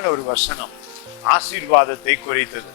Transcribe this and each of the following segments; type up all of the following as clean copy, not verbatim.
அருமையான ஒரு வசனம் ஆசீர்வாதத்தை குறித்தது.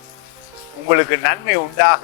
உங்களுக்கு நன்மை உண்டாக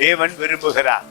தேவன் விரும்புகிறார்.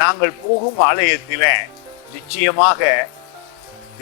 நாங்கள் போகும் ஆலயத்தில நிச்சயமாக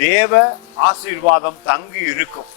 தேவ ஆசீர்வாதம் தங்கி இருக்கும்.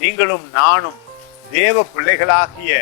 நீங்களும் நானும் தேவ பிள்ளைகளாகிய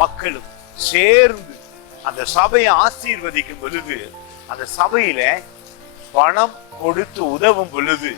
மக்களும் சேர்ந்து அந்த சபையை ஆசீர்வதிக்கும் பொழுது, அந்த சபையில பணம் கொடுத்து உதவும் பொழுது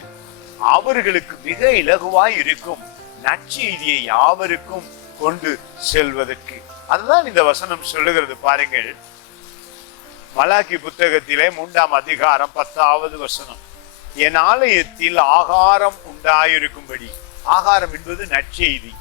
அவர்களுக்கு மிக இலகுவாய் இருக்கும் நற்செய்தியை யாவருக்கும் கொண்டு செல்வதற்கு. அதுதான் இந்த வசனம் சொல்லுகிறது. பாருங்கள், மலாக்கி புத்தகத்திலே 3ஆம் அதிகாரம் 10வது வசனம், என் ஆலயத்தில் ஆகாரம் உண்டாயிருக்கும்படி. ஆகாரம் என்பது நற்செய்தி.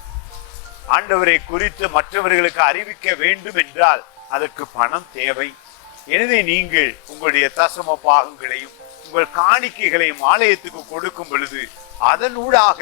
ஆண்டவரை குறித்து மற்றவர்களுக்கு அறிவிக்க வேண்டும் என்றால் அதற்கு பணம் தேவை. எனவே நீங்கள் உங்களுடைய தசம பாகங்களையும் உங்கள் காணிக்கைகளையும் ஆலயத்துக்கு கொடுக்கும் பொழுது அதனூடாக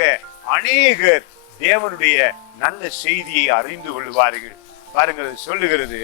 அநேகர் தேவனுடைய நல்ல செய்தியை அறிந்து கொள்வார்கள். பாருங்கள், சொல்லுகிறது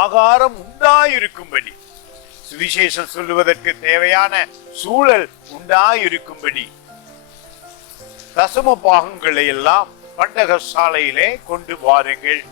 ஆகாரம் உண்டாயிருக்கும்படி, சுவிசேஷம் சொல்லுவதற்கு தேவையான சூழல் உண்டாயிருக்கும்படி தசம பாகங்களை எல்லாம் பண்டக சாலையிலே கொண்டு வாருங்கள்.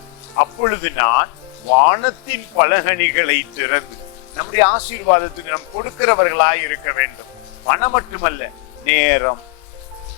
அப்பொழுது நான் வானத்தின் பலகணிகளை திறந்து, நம்முடைய ஆசீர்வாதத்துக்கு நாம் கொடுக்கிறவர்களாய் இருக்க வேண்டும். பணம் மட்டுமல்ல, நேரம்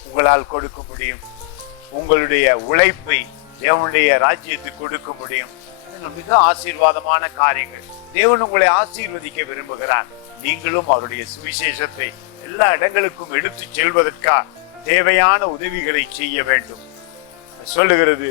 உங்களால் கொடுக்க முடியும். உங்களுடைய உழைப்பை தேவனுடைய ராஜ்யத்துக்கு கொடுக்க முடியும். மிக ஆசீர்வாதமான காரியங்கள். தேவன் உங்களை ஆசீர்வதிக்க விரும்புகிறார். நீங்களும் அவருடைய சுவிசேஷத்தை எல்லா இடங்களுக்கும் எடுத்து செல்வதற்காக தேவையான உதவிகளை செய்ய வேண்டும். சொல்லுகிறது,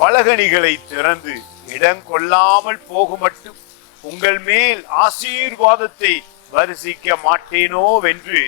பலகணிகளை திறந்து இடம் கொள்ளாமல் போக மட்டும் உங்கள் மேல் ஆசீர்வாதத்தை வரிசிக்க மாட்டேனோ வென்று,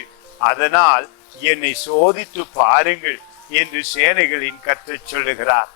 அதனால் என்னை சோதித்து பாருங்கள் என்று சேனைகளின் கர்த்தர் சொல்லுகிறார்.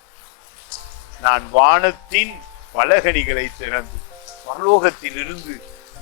நான் வானத்தின் பலகணிகளை திறந்து, பரலோகத்தில் இருந்து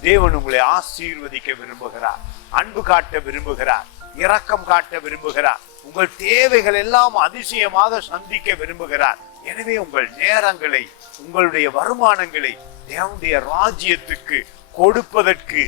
தேவன் உங்களை ஆசீர்வதிக்க விரும்புகிறார். அன்பு காட்ட விரும்புகிறார். இரக்கம் காட்ட விரும்புகிறார். உங்கள் தேவைகள் எல்லாம் அதிசயமாக சந்திக்க விரும்புகிறார். எனவே உங்கள் நேரங்களை, உங்களுடைய வருமானங்களை தேவனுடைய ராஜ்யத்துக்கு கொடுப்பதற்கு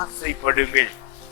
ஆசைப்படுங்கள்.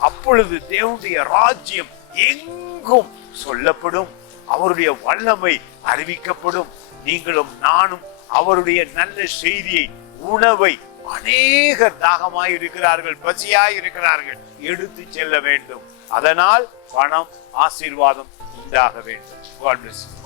அப்பொழுது தேவனுடைய ராஜ்யம் எங்கும் சொல்லப்படும். அவருடைய வல்லமை அறிவிக்கப்படும். நீங்களும் நானும் அவருடைய நல்ல செய்தியை, உணவை, அநேகர் தாகமாய் இருக்கிறார்கள், பசியாய் இருக்கிறார்கள், எடுத்து செல்ல வேண்டும். அதனால் பணம், ஆசீர்வாதம் உண்டாக வேண்டும். God bless you.